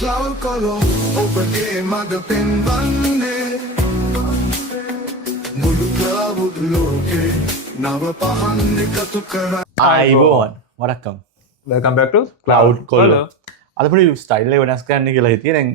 Cloud Colo ඔබගේ මඟ පෙන්වන්නේ මුළු ක්ලාවුඩ් ලෝකේ නව පහන් එකතු කර ආයිබෝන් වරක්කම් Welcome back to කලව් කොල්ල අදපට ස්ටයිල්ල වෙනස් කරන්න කියලා හිතිය දැන්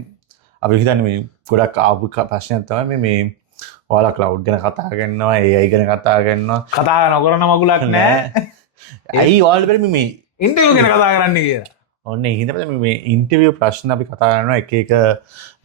අපි හිතන්න මේ ගොඩක් ආපු ප්‍රශ්නයක් තමයි මේ ඔයාලා ක්ලව් ගැන කතා කරනවා AI ගැන කතා කරනවා කතා නොකරන මගුලක් නෑ ඇයි ඔයාලට බැරි මේ ඉන්ටර්වියු ගැන කතා කරන්න කියලා ඔන්න ඒ හින්දා මේ ඉන්ටර්වියු ප්‍රශ්න අපි කතා කරනවා එක එක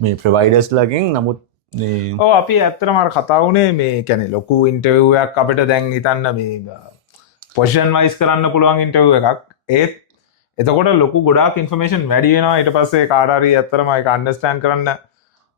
මේ ප්‍රොවයිඩර්ස් ලගෙන් නමුත් ඔව් අපි ඇත්තටම අර කතා වුණේ මේ කියන්නේ ලොකු ඉන්ටර්වියු එකක් අපිට දැන් හිතන්න මේ පොසිෂන් වයිස් කරන්න පුළුවන් ඉන්ටර්වියු එකක් ඒත් එතකොට ලොකු ගොඩාක් ඉන්ෆර්මේෂන් වැඩි වෙනවා ඊට පස්සේ කාට හරි ඇත්තටම ඒක අන්ඩර්ස්ටෑන්ඩ් කරන්න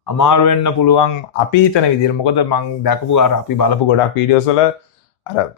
අමාරු වෙන්න පුළුවන් අපි හිතන විදිහට මොකද මම දැකපු අර අපි බලපු ගොඩක් වීඩියෝස් වල අර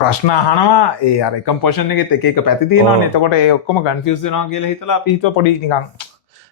ප්‍රශ්න අහනවා ඒ අර එකම පොසිෂන් එකෙත් එක එක පැති තියෙනවානේ එතකොට ඒ ඔක්කොම කන්ෆියුස් වෙනවා කියලා හිතලා අපි හිතුවා පොඩි නිකන්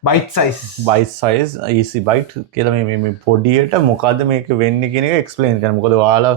බයිට් සයිස් easy bite කියලා මේ පොඩියට මොකද්ද මේක වෙන්නේ කියන එක එක්ස්ප්ලেইন කරන්න මොකද ඔයාලා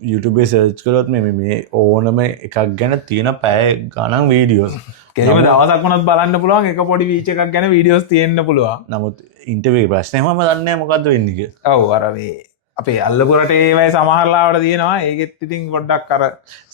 YouTube එකේ සර්ච් කරොත් මේ ඕනම එකක් ගැන තියෙන පැය ගණන් වීඩියෝස් කෙලිම දවසක් වුණත් බලන්න පුළුවන් එක පොඩි වීච් එකක් ගැන වීඩියෝස් තියෙන්න පුළුවන් නමුත් ඉන්ටර්වියු ප්‍රශ්නේ මම දන්නේ නැහැ මොකද්ද වෙන්නේ කියලා ඔව් අර මේ අපේ අල්ලපුරට ඒවයි සමහරලාවට තියෙනවා ඒකෙත් ඉතින් පොඩ්ඩක් අර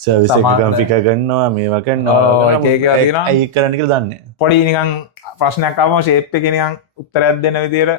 සර්විස් එක කන්ෆිගර් කරනවා මේවා කරනවා එක එක ඒවා තියෙනවා. ඒක කරන්න කියලා දන්නේ පොඩි නිකන් ප්‍රශ්නයක් ආවම ෂේප් එකේ නිකන් උත්තරයක් දෙන්න විදියට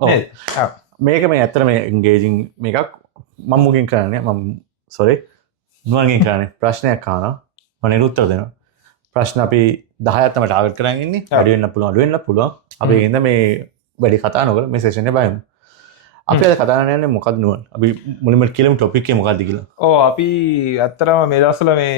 නේද? ඔව්. මේක මේ ඇත්තට මේ එන්ගේජින් මේකක් මම මුකින් කරන්නේ මම සෝරි නුවන්ගෙන් කරන්නේ ප්‍රශ්නයක් අහනවා මම ඒක උත්තර දෙනවා ප්‍රශ්න අපි 10ක් තමයි ටාගට් කරගෙන ඉන්නේ වැඩි වෙන්න පුළුවන් අඩු වෙන්න පුළුවන් අපි හින්දා මේ වැඩි කතා නොකර මේ සෙෂන් එක බලමු අපි අද කතා කරන්න යන්නේ මොකක්ද නුවන් අපි මුලින්ම කියමු ටොපික් එක මොකක්ද කියලා ඔව් අපි ඇත්තටම මේ දවස්වල මේ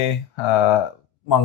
මං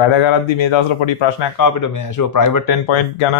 වැඩ කරද්දි මේ දවස්වල පොඩි ප්‍රශ්නයක් ආව අපිට මේ Azure private endpoint ගැන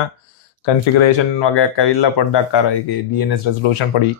configuration වගේක් ඇවිල්ලා පොඩ්ඩක් අර ඒකේ DNS resolution පොඩි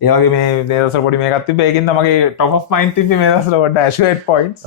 ඒ වගේ මේ දවස්වල පොඩි මේකක් තිබ්බා ඒකින්ද මගේ top of mind තිබ්බේ මේ දවස්වල පොඩ්ඩක් Azure endpoints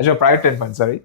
Azure private endpoint sorry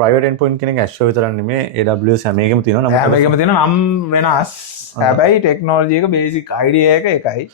private endpoint කියන එක Azure විතරක් නෙමෙයි AWS හැම එකම තියෙනවා නමුත් හැම එකම තියෙනවා නම් වෙනස් හැබැයි ටෙක්නෝලොජි එක බේසික් අයිඩියා එක එකයි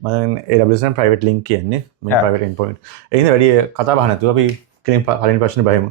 මම AWS නම් private link කියන්නේ මේ private endpoint ඒ හින්දා වැඩි කතා බහ නැතුව අපි කලින් ප්‍රශ්නේ බලමු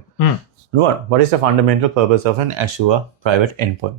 නුවන් what is the fundamental purpose of an Azure private endpoint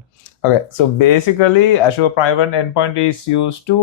okay so basically Azure private endpoint is used to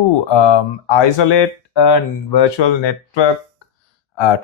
isolate a virtual network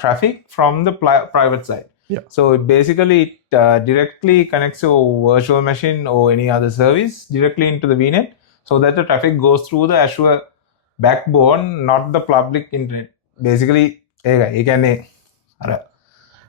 traffic from the private side. Yeah. So basically it directly connects your virtual machine or any other service directly into the VNet so that the traffic goes through the Azure backbone, not the public internet. Basically, ඒ කියන්නේ අර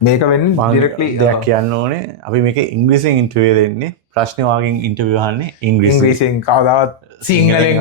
මේක වෙන්නේ directly දෙයක් කියන්න ඕනේ අපි මේක ඉංග්‍රීසියෙන් ඉන්ටර්වියු දෙන්නේ ප්‍රශ්න වාගෙන් ඉන්ටර්වියු අහන්නේ ඉංග්‍රීසියෙන් කවදාවත් සිංහලෙන්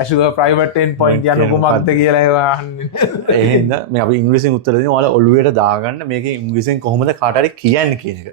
Azure private endpoint කියන්නේ කොහොමද කියලා ඒවා අහන්නේ. ඒ හින්දා මේ අපි ඉංග්‍රීසියෙන් උත්තර දෙන්නේ ඔයාලා ඔළුවේට දාගන්න මේකේ ඉංග්‍රීසියෙන් කොහොමද කාට හරි කියන්නේ කියන එක.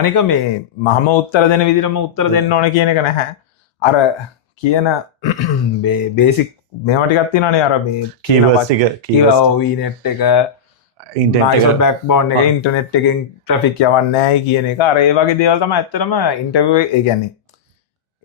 අනික මේ මම උත්තර දෙන විදිහටම උත්තර දෙන්න ඕන කියන එක නැහැ. අර කියන මේ බේසික් මේවා ටිකක් තියෙනවානේ අර මේ keywords ටික VNet එක ඉන්ටර්නෙට් බෑක්බෝන් එක ඉන්ටර්නෙට් එකෙන් ට්‍රැෆික් යවන්නේ නැහැ කියන එක අර ඒ වගේ දේවල් තමයි ඇත්තටම ඉන්ටර්වියු ඒ කියන්නේ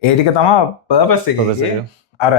ඒ ටික තමයි පර්පස් එක. අර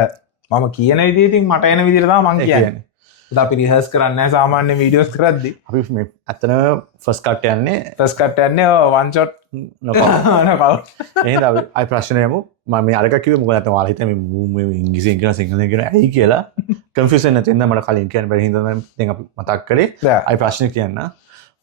මම කියන විදිහට ඉතින් මට එන විදිහට තමයි මම කියන්නේ. ඒත් අපි රිහර්ස් කරන්නේ නැහැ සාමාන්‍ය වීඩියෝස් කරද්දි. අපි මේ ඇත්තටම ෆස්ට් කට් යන්නේ one shot නකවුට්. එහෙනම් අපි අය ප්‍රශ්න යමු. මම මේ අරක කිව්වේ මොකද නැත්නම් ඔයාලා හිතන්නේ මේ ඉංග්‍රීසියෙන් කියන සිංහලෙන් කියන ඇයි කියලා කන්ෆියුෂන් නැති වෙන මට කලින් කියන්න බැරි හින්දා දැන් අපි මතක් කරේ. අය ප්‍රශ්න කියන්න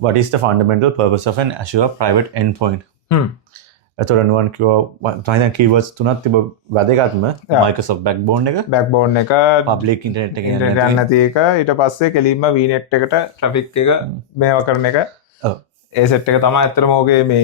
what is the fundamental purpose of an Azure private endpoint? එතකොට නුවන් කිව්වා තමයි keywords තුනක් තිබ්බ වැදගත්ම Microsoft backbone එක public internet එක ඉන්ටර්නෙට් නැති එක ඊට පස්සේ කෙලින්ම VNet එකට traffic එක මේවා කරන එක ඒ සෙට් එක තමයි ඇත්තටම ඕකේ මේ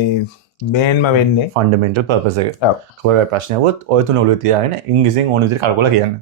මේන්ම වෙන්නේ fundamental purpose එක. කවර ප්‍රශ්න આવොත් ඔය තුන ඔළුවේ තියාගෙන ඉංග්‍රීසියෙන් ඕන විදිහට කලකොල කියන්න.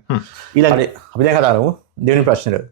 ඊළඟට අපි දැන් කතා කරමු දෙවෙනි ප්‍රශ්නෙට.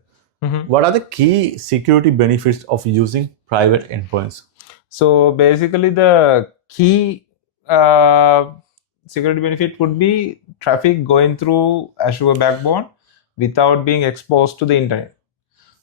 What are the key security benefits of using private endpoints? So basically the key security benefit would be traffic going through Azure backbone without being exposed to the internet.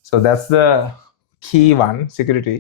So that's the key one, security.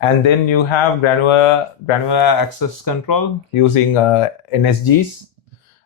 And then you have granular access control using NSGs.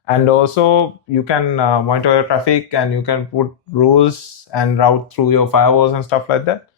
And also you can monitor your traffic and you can put rules and route through your firewalls and stuff like that.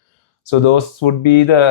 So those would be the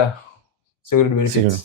security benefits.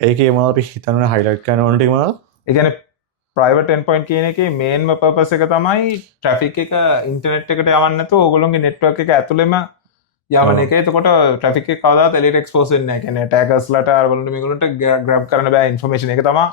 ඒකේ මොනවද අපි හිතන්න highlight කරන ඕන ටික මොනවද? ඒ කියන්නේ private endpoint කියන එකේ මේන්ම පර්පස් එක තමයි ට්‍රැෆික් එක ඉන්ටර්නෙට් එකට යවන්න නැතුව ඕගොල්ලෝගේ නෙට්වර්ක් එක ඇතුළෙම යවන එක. එතකොට ට්‍රැෆික් එක කවදාවත් එළියට එක්ස්පෝස් වෙන්නේ නැහැ. කියන්නේ attackers-ලට අරවලුන්ට මේගොල්ලන්ට grab කරන්න බෑ ඉන්ෆර්මේෂන්. ඒක තමයි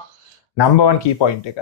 number 1 key point එක.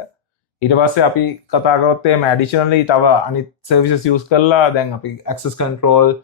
ඊට පස්සේ අපි කතා කරොත් එහෙම additionally තව අනිත් services use කරලා දැන් අපි access control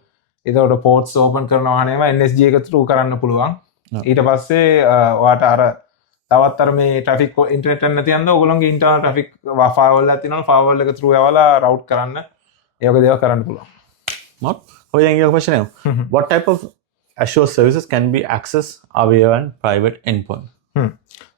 එතකොට ports open කරනවා නේම NSG එක through කරන්න පුළුවන්. ඊට පස්සේ ඔයාට අර තවත් අර මේ ට්‍රැෆික් ඉන්ටර්නෙට් එක නැති යනද ඔයගොල්ලෝගේ ඉන්ටර්නල් ට්‍රැෆික් ෆයර්වෝල් එකක් තියෙනවා ෆයර්වෝල් එක through යවලා route කරන්න ඒ වගේ දේවල් කරන්න පුළුවන්. Not. Oh, yeah, your question now. What type of Azure services can be accessed via a private endpoint?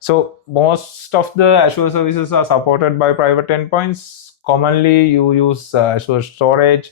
So most of the Azure services are supported by private endpoints. Commonly you use Azure Storage,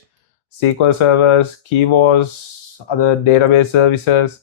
SQL servers, Key Vaults, other database services,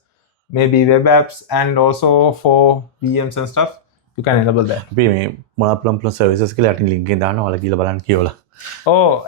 maybe web apps, and also for VMs and stuff you can enable that. අපි මේ මොනප්ලම් services කියලා යටින් link එකෙන් දානවා ඔයාලා කියලා බලන්න කියලා.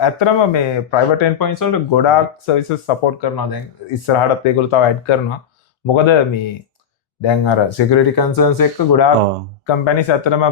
ඇත්තටම මේ ප්‍රයිවට් endpoints වලට ගොඩාක් services support කරනවා දැන් ඉස්සරහටත් ඒගොල්ලෝ තව add කරනවා. මොකද මේ දැන් අර security concerns එක්ක ගොඩාක් companies ඇත්තටම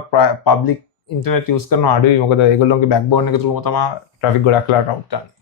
public internet use කරනවා අඩුයි. මොකද ඒගොල්ලෝගේ backbone එක through තමයි traffic ගොඩක් වෙලා route කරන්නේ.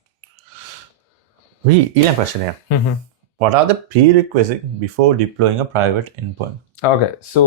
ඊළඟ ප්‍රශ්නය. What are the prerequisites before deploying a private endpoint? Okay, so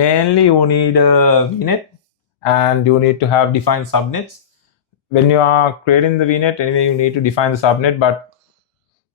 mainly you need a VNet and you need to have defined subnets. When you are creating the VNet, anyway, you need to define the subnet, but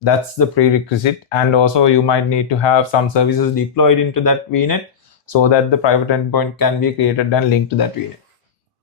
that's the prerequisite. And also you might need to have some services deployed into that VNet so that the private endpoint can be created and linked to that VNet.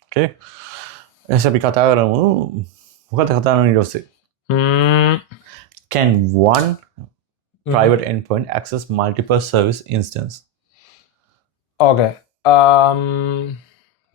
Okay. එස අපි කතා කරමු. මොකද කතා කරන්නේ ඊට පස්සේ? Can one private endpoint access multiple service instance? Okay,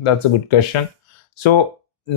that's a good question. So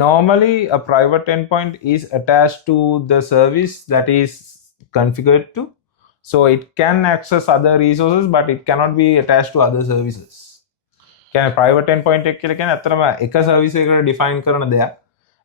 normally a private endpoint is attached to the service that is configured to. So it can access other resources, but it cannot be attached to other services. Can private endpoint එක කියලා කියන්නේ අතරම එක service එකකට define කරන දෙයක්.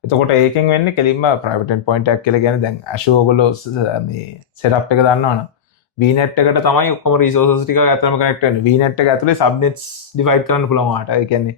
එතකොට ඒකෙන් වෙන්නේ කෙලින්ම private endpoint එකක් කියලා කියන්නේ දැන් Azure ඔයගොල්ලෝ මේ setup එක දන්නවනම් VNet එකට තමයි ඔක්කොම resources ටික අතරම connect වෙන්නේ. VNet එක ඇතුලේ subnets divide කරන්න පුළුවන් වාට. ඒ කියන්නේ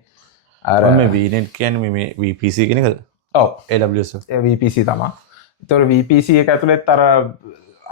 අර මේ VNet කියන්නේ මේ VPC කියන එකද? ඔව් AWS VPC තමයි. ඒතකොට VPC එක ඇතුලේත් අර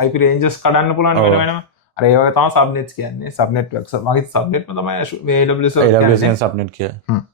IP ranges කඩන්න පුළුවන් වෙනම. අර ඒ වගේ තමයි subnets කියන්නේ. subnet මගේ subnet තමයි මේ AWS කියන්නේ subnet කියන්නේ.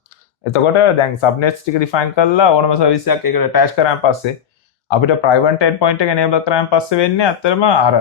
එතකොට දැන් subnets ටික define කරලා ඕනම service එකක් ඒකට attach කරාන් පස්සේ අපිට private endpoint එක enable කරාන් පස්සේ වෙන්නේ අත්‍තරම අර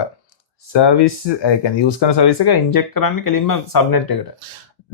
service ඒ කියන්නේ use කරන service එක inject කරන්නේ කෙලින්ම subnet එකට.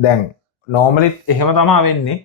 දැන් normally එහෙම තමයි වෙන්නේ.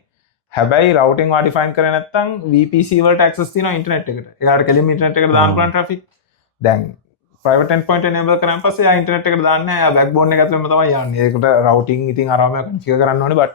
හැබැයි routing වා define කරේ නැත්නම් VPC වලට access තියෙනවා internet එකට. ඒකට කෙලින්ම internet එකට දාන්න පුළුවන් traffic. දැන් private endpoint enable කරාන් පස්සේ ආ internet එකට දාන්නේ නැහැ. ආ backbone එක ඇතුළෙම තමයි යන්නේ. ඒකට routing ඉතින් අරම configure කරන්න ඕනේ but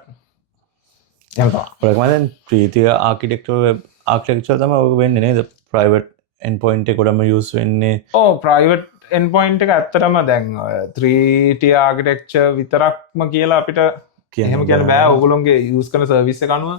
ඔයගොල්ලන් ප්‍රීතිය ආකිටෙක්චර් තමයි ඔය වෙන්නේ නේද ප්‍රයිවට් endpoint එක ගොඩම use වෙන්නේ. ප්‍රයිවට් endpoint එක ඇත්තටම දැන් 3 tier architecture විතරක්ම කියලා අපිට එහෙම කියන්න බෑ. ඔයගොල්ලෝගේ use කරන service එක අනුව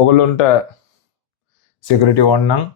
ඔයගොල්ලොන්ට security on නම්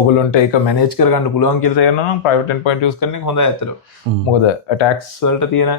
ඔයගොල්ලොන්ට ඒක manage කරගන්න පුළුවන් කියලා තේරෙනවා නම් private endpoint use කරන එක හොඳයි ඇත්තටම. මොකද attacks වලට තියෙන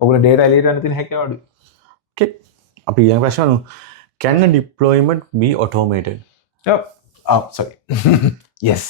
ඔයගොල්ලෝ data එළියට යන තියෙන හැකියාව අඩුයි. Okay. අපි ඊළඟ ප්‍රශ්න can the deployment be automated? Sorry. Yes.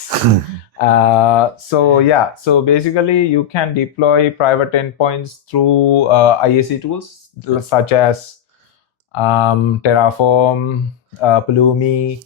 So basically you can deploy private endpoints through IAC tools such as Terraform, Pulumi,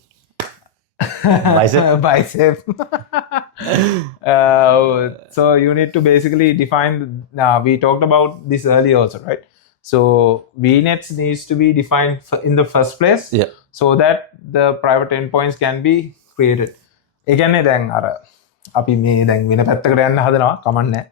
Bicep. So you need to basically define we talked about this earlier also, right? So VNets needs to be defined in the first place, so that the private endpoints can be created. ඒ කියන්නේ දැන් අර අපි මේ දැන් වෙන පැත්තකට යන්න හදනවා කමන්නේ.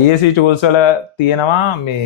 IAC tools වල තියෙනවා මේ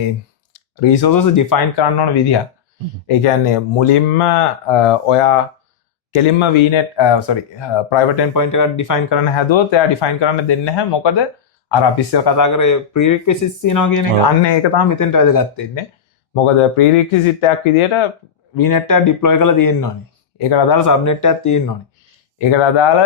resources define කරන්න ඕන විදිහක්. ඒ කියන්නේ මුලින්ම ඔයා කෙලින්ම VNet private endpoint එක define කරන්න හැදුවොත් එයා define කරන්න දෙන්නේ නැහැ. මොකද අර අපි ඉස්සෙල්ලා කතා කරේ prerequisites තියෙනවා කියන එක. අන්න ඒක තමයි මෙතෙන්ට වැදගත් වෙන්නේ. මොකද prerequisite එකක් විදියට VNet එක deploy කරලා තියෙන්න ඕනේ. ඒකට අදාළ subnet එකක් තියෙන්න ඕනේ. ඒකට අදාළ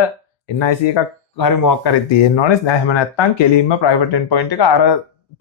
NIC එකක් හරි මොකක් හරි තියෙන්න ඕනේ. එහෙම නැත්නම් කෙලින්ම private endpoint එක අර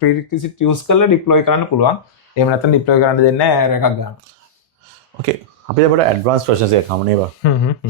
prerequisite use කරලා deploy කරන්න පුළුවන්. එහෙම නැත්නම් deploy කරන්න දෙන්නේ නැහැ error එකක් ගන්න. Okay. අපි අපට ඇඩ්වාන්ස් ප්‍රශ්නයක් කමනේවා.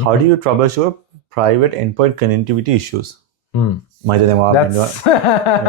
How do you troubleshoot private endpoint connectivity issues? මම හිතන්නේ මම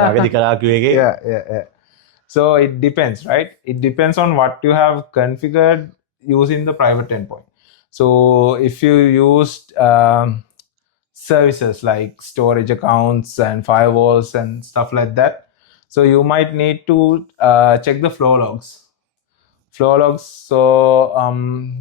අගදී කරා කිව්වේ yeah. So it depends, right? It depends on what you have configured using the private endpoint. So if you used services like storage accounts and firewalls and stuff like that, so you might need to check the flow logs. So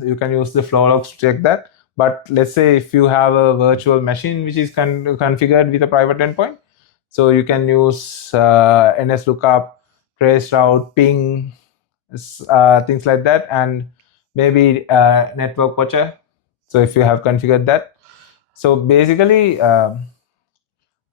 you can use the flow logs to check that. But let's say if you have a virtual machine which is configured with a private endpoint, so you can use NSLookup, traceroute, ping, things like that, and maybe network watcher. So if you have configured that, so basically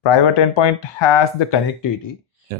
private endpoint has the connectivity.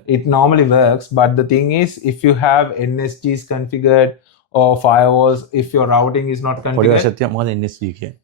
It normally works, but the thing is, if you have NSGs configured or firewalls, if your routing is not configured, සත්‍ය මොකද NSG කියන්නේ?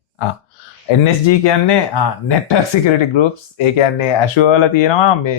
NSG කියන්නේ network security groups. ඒ කියන්නේ Azure වල තියෙනවා මේ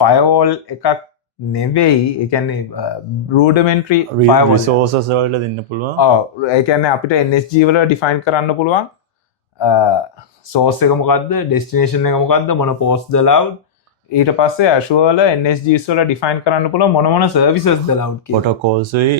firewall එකක් නෙවෙයි. ඒ කියන්නේ rudimentary firewall resources වලට දෙන්න පුළුවන්. ඒ කියන්නේ අපිට NSG වල define කරන්න පුළුවන් source එක මොකද්ද, destination එක මොකද්ද, මොන post ද allowed. ඊට පස්සේ Azure වල NSGs වල define කරන්න පුළුවන් මොන services ද allowed කියලා. protocols වෙයි.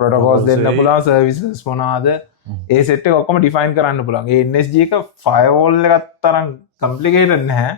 protocols දෙන්න පුළුවන්, services මොනවාද. ඒ set එක ඔක්කොම define කරන්න පුළුවන්. ඒ NSG එක firewall එකත් තරම් complicated නැහැ.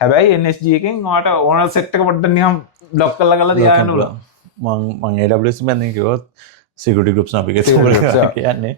හැබැයි NSG එකෙන් ඔයාලට ඕනල් set එක පොඩ්ඩක් නිකන් block කරලා තියාගන්න පුළුවන්. මම AWS මැදින් කිව්වොත් security groups අපි කියන්නේ.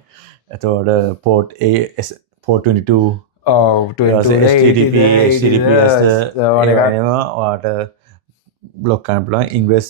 එතකොට port 22 HTTPS වාට බ්ලොක් කරන්න පුළුවන්. ingress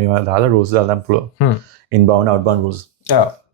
මේවා දාලා rules දාලා පුළුවන්. inbound outbound rules.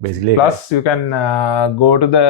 Basically. Plus you can go to the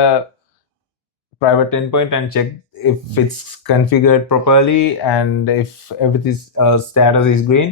private endpoint and check if it's configured properly and if everything's status is green.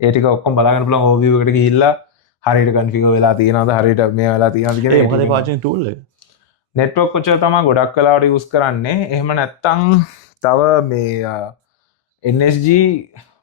ඒ ටික ඔක්කොම බලාගන්න පුළුවන් overview එකට ගිහිල්ලා හරියට configure වෙලා තියෙනවද, හරියට මේ වෙලා තියෙනවද කියන ඒ මොකද පාවිච්චි tool එක? network watcher තමයි ගොඩක් වෙලාවට use කරන්නේ. එහෙම නැත්නම් තව මේ NSG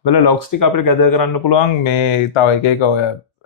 වල logs ටික අපිට gather කරන්න පුළුවන්. මේ තව එක ඔය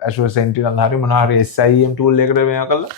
Azure Sentinel හරි මොනවා හරි SIEM tool එකකට මේවා කරලා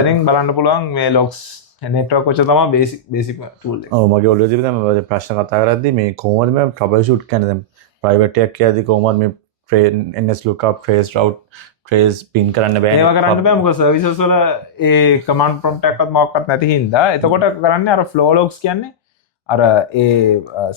එතනින් බලන්න පුළුවන් මේ logs. network watcher තමයි basic tool එක. මගේ ඔළුවේ තිබෙන මේ ප්‍රශ්න කතා කරද්දී මේ කොහොමද මේ troubleshoot කරන්නේ? දැන් private එකක් කියද්දී කොහොමද මේ NSLookup, traceroute, trace pin කරන්න බෑ. ඒවා කරන්න බෑ මොකද services වල ඒ command prompt එකක්වත් මොකක්වත් නැති හින්දා. එතකොට කරන්නේ අර flow logs කියන්නේ අර ඒ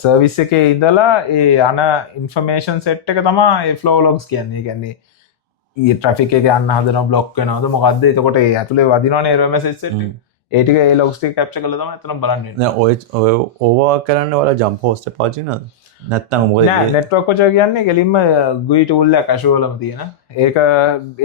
service එකේ ඉඳලා ඒ අන information set එක තමයි ඒ flow logs කියන්නේ. ඒ කියන්නේ ඊ traffic එක යන්න හදනවා, block වෙනවද මොකද්ද? එතකොට ඒ ඇතුලේ වදිනවනේ error message set එක. ඒ ටික ඒ logs ටික capture කරලා තමයි එතන බලන්න වෙන්නේ. දැන් ඔය ඕවා කරන්න ඔයාලා jump host එක පාවිච්චි කරනවද? නැත්තම් මොකද? නෑ, network watcher කියන්නේ කෙලින්ම GUI tool එකක් Azure වලම තියෙන.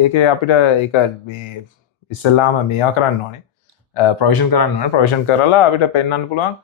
ඒකේ අපිට ඒක මේ ඉස්සෙල්ලාම මේවා කරන්න ඕනේ. provision කරන්න ඕනේ. provision කරලා අපිට පෙන්වන්න පුළුවන්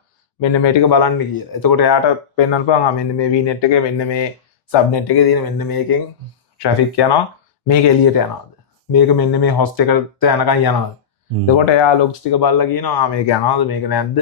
මෙන්න මේ ටික බලන්න කියලා. එතකොට එයාට පෙන්වන්න පුළුවන් මෙන්න මේ VNet එකේ මෙන්න මේ subnet එකේ තියෙන මෙන්න මේකෙන් traffic යනවා. මේක එළියට යනවාද? මේක මෙන්න මේ host එකට යනකම් යනවාද? එතකොට එයා logs ටික බලලා කියනවා මේක යනවාද මේක නැද්ද?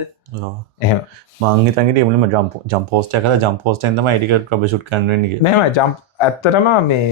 එහෙම. මං හිතන් හිටියේ මුලින්ම jump host එක කරලා jump host එකෙන් තමයි ඒ ටික troubleshoot කරන්න වෙන්නේ කියලා. නෑ jump ඇත්තටම මේ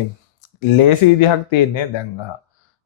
ලේසි විදිහක් තියෙන්නේ. දැන්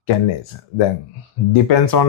කියන්නේ දැන් depends on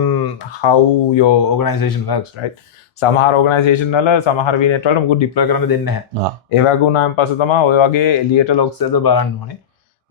how your organization works, right? සමහර organization වල සමහර VNet වලට මොකද deploy කරන්න දෙන්නේ නැහැ. ඒ වගේ වුණාන් පස්සේ තමයි ඔය වගේ එළියට logs එක බලන්න ඕනේ.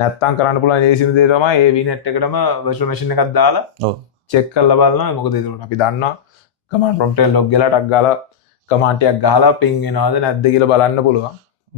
නැත්තම් කරන්න පුළුවන් ලේසිම දේ තමයි ඒ VNet එකටම virtual machine එකක් දාලා check කරලා බලනවා. මොකද ඒකට අපි දන්නවා command prompt එකෙන් log ගලා ටක් ගාලා command එකක් ගහලා ping වෙනවද නැද්ද කියලා බලන්න පුළුවන්.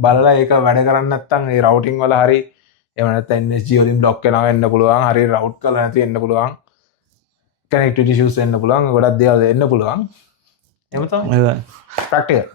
බලලා ඒක වැඩ කරන්නේ නැත්නම් ඒ routing වල හරි එහෙම නැත්නම් NSG වලින් block වෙනවා වෙන්න පුළුවන්. හරි route කරලා නැති වෙන්න පුළුවන්. connectivity issues වෙන්න පුළුවන්. ගොඩක් දේවල් වෙන්න පුළුවන්. එහෙම තමයි. practical.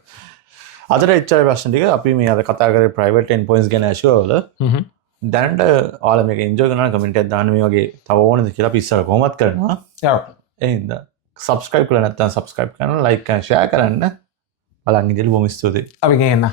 අදට එච්චර ප්‍රශ්න ටික අපි මේ අද කතා කරේ private endpoints ගැන Azure වල. දැනට ඔයාලා මේක enjoy කරනවා කමෙන්ට් එකක් දාන්න මේ වගේ තව ඕනද කියලා අපි ඉස්සර කොහොමත් කරනවා. එහෙනම් subscribe කරලා නැත්නම් subscribe කරන්න, like කරන්න, share කරන්න. බලන් ඉඳලා බොහොම ස්තුතියි. අපි ගෙන්න